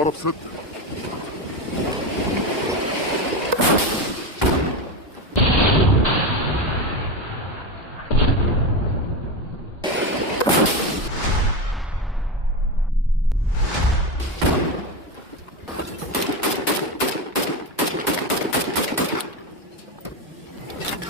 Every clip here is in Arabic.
يا رب ست.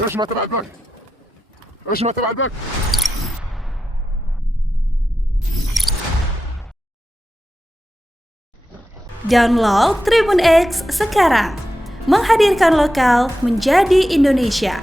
ليش ما تبعد بك؟ ليش ما تبعد bek? Download Tribun X sekarang, menghadirkan lokal menjadi Indonesia.